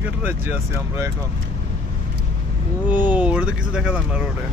আমেরিকার রাজ্যে আছি আমরা এখন। ও ওটা তো কিছু দেখা যান না রোডে।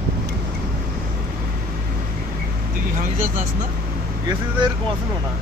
তুই কি হামিজা যাস না? গেছি তো এরকম আছিল না,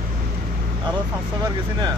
আরো 5-6 বার গেছি না।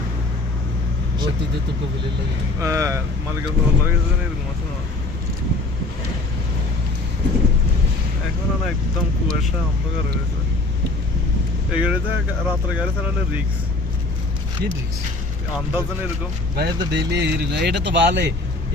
সত্যিতে তো কবিলের লাগে। হ্যাঁ মালিকের ফোন গেছে না, এরকম আছে না। এখন না একদম কুয়াশা অন্ধকার হয়ে গেছে। এই গাড়িতে রাত্রে গাড়ি চালালে রিক্স, কি রিক্স? আন্দাজ নেই এরকম। ভাই তো ডেইলি এটা তো ভালো।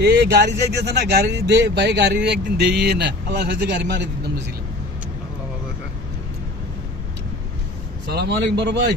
এ গাড়ি যাইতেছে না, গাড়ি দে ভাই, গাড়ি একদিন দেইয়ে না, আল্লাহ সাথে গাড়ি মারি দিতাম না ছিল। আল্লাহ ভালো আছে। সালাম আলাইকুম বড় ভাই।